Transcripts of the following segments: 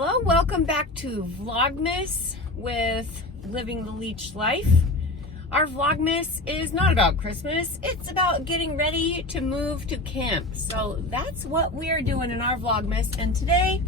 Hello, welcome back to Vlogmas with Living the Leach Life. Our Vlogmas is not about Christmas, it's about getting ready to move to camp. So that's what we are doing in our Vlogmas, and today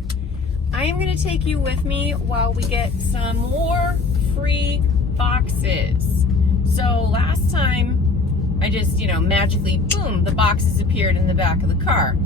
I am going to take you with me while we get some more free boxes. So last time I just, magically, boom, the boxes appeared in the back of the car.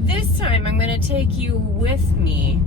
This time I'm going to take you with me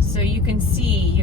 so you can see,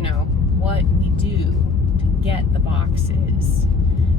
what we do to get the boxes.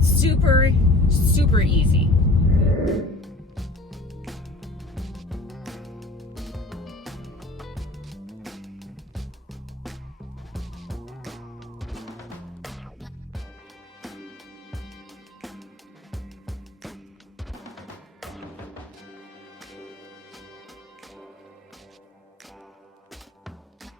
Super, super easy.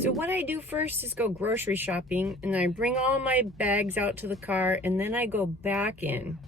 So what I do first is go grocery shopping, and then I bring all my bags out to the car, and then I go back in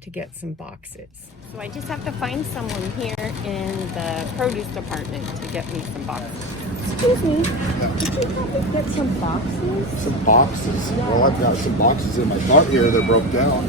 to get some boxes. So I just have to find someone here in the produce department to get me some boxes. Excuse me, could you help me get some boxes? Some boxes? Yeah. Well, I've got some boxes in my cart here that broke down.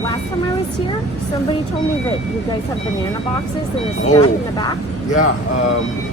Last time I was here, somebody told me that you guys have banana boxes in the stack in the back. Yeah,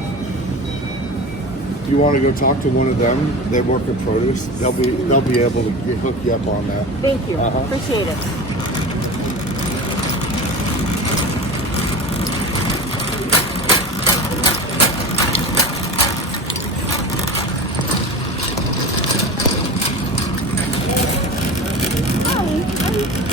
do you want to go talk to one of them? They work at produce. They'll be able to hook you up on that. Thank you. Appreciate it.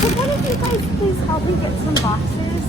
Could one of you guys please help me get some boxes?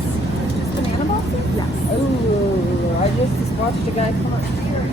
Just banana boxes? Yes. Oh, I just watched a guy come up here.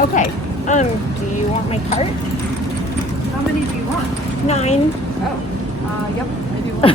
Okay. Do you want my cart? How many do you want? 9. Oh, yep, I do want.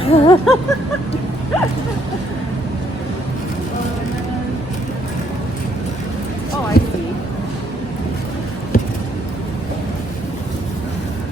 Oh, I see.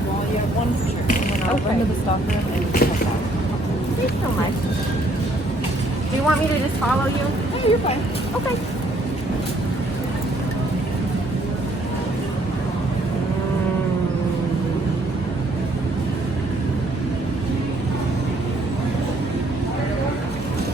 Well, you have one for sure. And then I'll run to the stock room and check that. Thanks so much. Do you want me to just follow you? Oh, you're fine. Okay.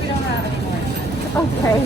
We don't have any more. Okay.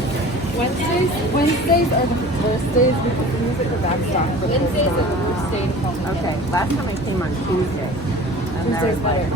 Wednesdays are the first days because we use it for backstock. Wednesdays are the worst day to come. Okay. Last time I came on Tuesday. And Tuesday's better.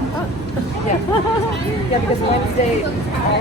Yeah, because Wednesday, all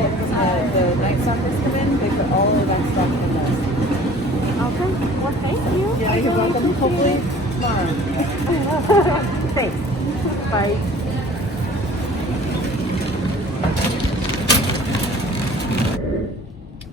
of the night stockers come in, they put all of that stock in there. Okay. Well, thank you. Yeah, you're welcome. Hopefully tomorrow. Thanks. Bye.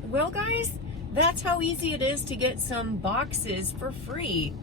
Well, guys, that's how easy it is to get some boxes for free.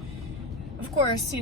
Of course,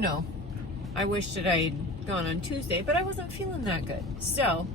I wish that I'd gone on Tuesday, but I wasn't feeling that good. So,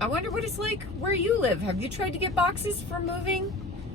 I wonder what it's like where you live. Have you tried to get boxes for moving?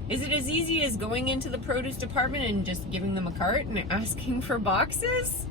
Is it as easy as going into the produce department and just giving them a cart and asking for boxes?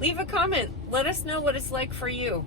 Leave a comment. Let us know what it's like for you.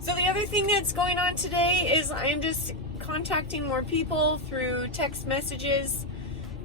So the other thing that's going on today is I am just contacting more people through text messages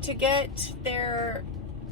to get their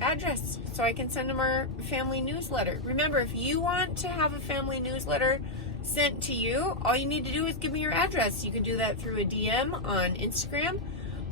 address so I can send them our family newsletter. Remember, if you want to have a family newsletter sent to you, all you need to do is give me your address. You can do that through a DM on Instagram,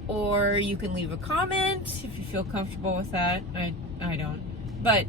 or you can leave a comment if you feel comfortable with that. I don't, but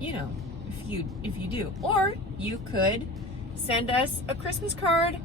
if you do, or you could send us a Christmas card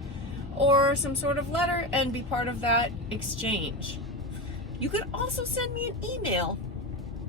or some sort of letter and be part of that exchange. You could also send me an email.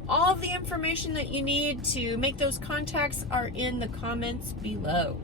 All of the information that you need to make those contacts are in the comments below.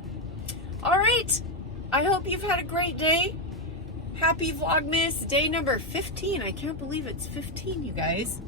All right, I hope you've had a great day. Happy Vlogmas, day number 15. I can't believe it's 15, you guys.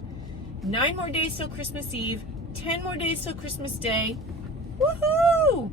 9 more days till Christmas Eve, 10 more days till Christmas Day. Woohoo!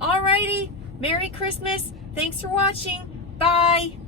Alrighty, Merry Christmas. Thanks for watching. Bye.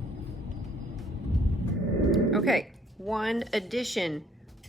Okay, one addition.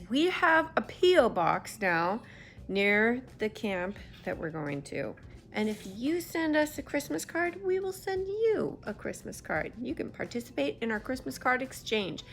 We have a P.O. box now near the camp that we're going to. And if you send us a Christmas card, we will send you a Christmas card. You can participate in our Christmas card exchange.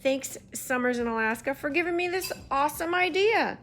Thanks, Summers in Alaska, for giving me this awesome idea.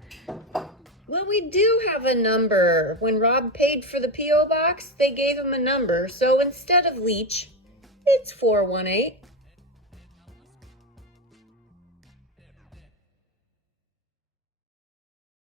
Well, we do have a number. When Rob paid for the P.O. box, they gave him a number. So instead of Leach, it's 418